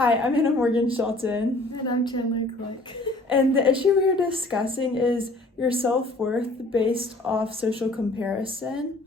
Hi, I'm Hannah Morgan Shelton. And I'm Chandler Click. And the issue we're discussing is your self-worth based off social comparison.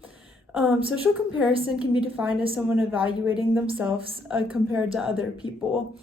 Social comparison can be defined as someone evaluating themselves compared to other people.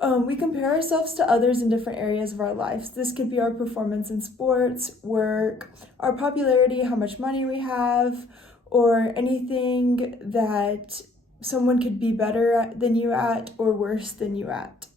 We compare ourselves to others in different areas of our lives. This could be our performance in sports, work, our popularity, how much money we have, or anything that someone could be better than you at or worse than you at.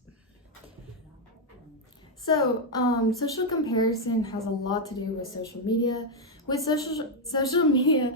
So, social comparison has a lot to do with social media. With social media,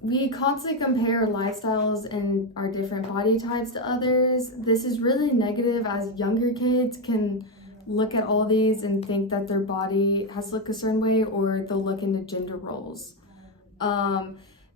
we constantly compare our lifestyles and our different body types to others. This is really negative as younger kids can look at all these and think that their body has to look a certain way, or they'll look into gender roles.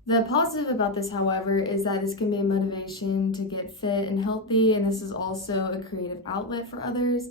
The positive about this, however, is that this can be a motivation to get fit and healthy, and this is also a creative outlet for others.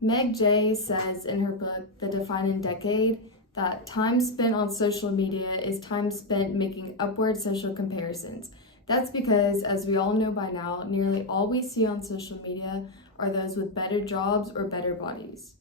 Meg Jay says in her book, The Defining Decade, that time spent on social media is time spent making upward social comparisons. That's because, as we all know by now, nearly all we see on social media are those with better jobs or better bodies.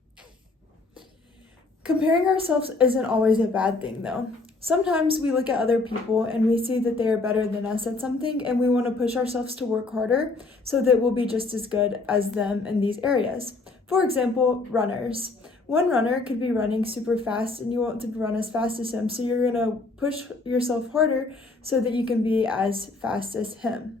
Comparing ourselves isn't always a bad thing, though. Sometimes we look at other people and we see that they are better than us at something, and we want to push ourselves to work harder so that we'll be just as good as them in these areas. For example, runners. One runner could be running super fast and you want to run as fast as him, so you're going to push yourself harder so that you can be as fast as him.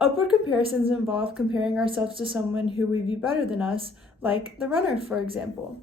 Upward comparisons involve comparing ourselves to someone who would be better than us, like the runner, for example.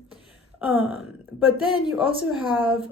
But then you also have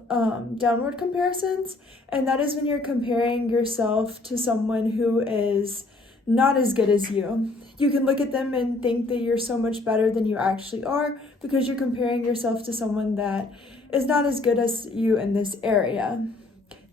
downward comparisons, and that is when you're comparing yourself to someone who is not as good as you. You can look at them and think that you're so much better than you actually are because you're comparing yourself to someone that is not as good as you in this area.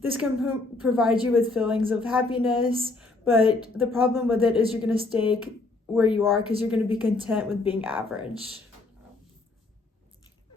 This can provide you with feelings of happiness, but the problem with it is you're going to stay where you are because you're going to be content with being average.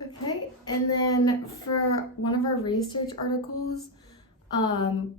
Okay, and then for one of our research articles,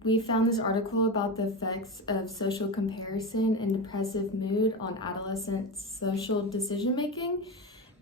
we found this article about the effects of social comparison and depressive mood on adolescent social decision making.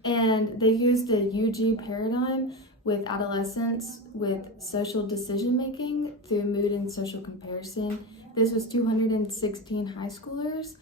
And they used a UG paradigm with adolescents with social decision making through mood and social comparison. This was 216 high schoolers.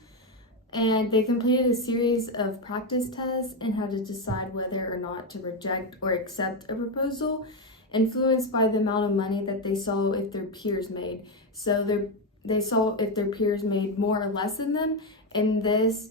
And they completed a series of practice tests and had to decide whether or not to reject or accept a proposal, influenced by the amount of money that they saw if their peers made. So they saw if their peers made more or less than them, and this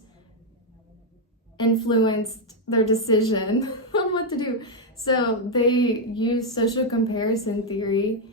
influenced their decision on what to do. So they used social comparison theory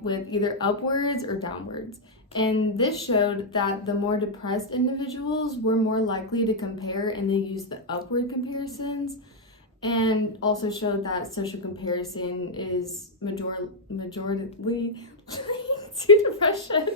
with either upwards or downwards. And this showed that the more depressed individuals were more likely to compare, and they used the upward comparisons, and also showed that social comparison is majorly linked to depression.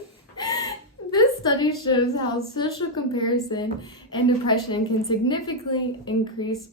This study shows how social comparison and depression can significantly increase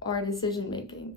our decision making.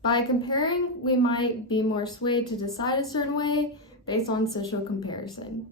By comparing, we might be more swayed to decide a certain way based on social comparison.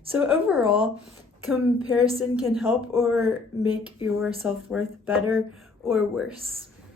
So overall, comparison can help or make your self-worth better or worse.